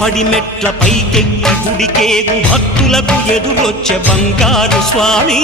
పడి మెట్ల పైకెక్కి గుడికేగు భక్తులకు ఎదురొచ్చే బంగారు స్వామి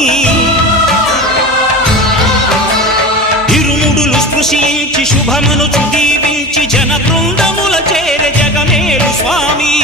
ఇరుముడులు స్పృశించి శుభమనుచు దీవించి జన బృందముల చేరే జగమేలు స్వామి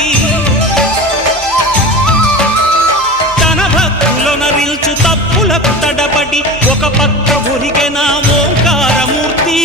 తన భక్తులనరిల్చు తప్పులకు తడబడి ఒక పక్క ఒరిగెన ఓంకారమూర్తి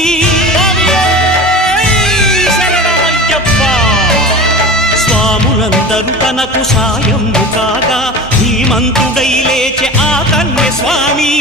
స్వాములందరూ తనకు సాయము కాగా ధీమంతుడై లేచే ఆ కన్య స్వామి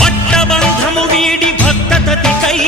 పట్టబంధము వీడి భక్తతతికై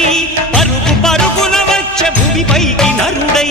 పరుగు పరుగున వచ్చే భూమిపైకి నరుడై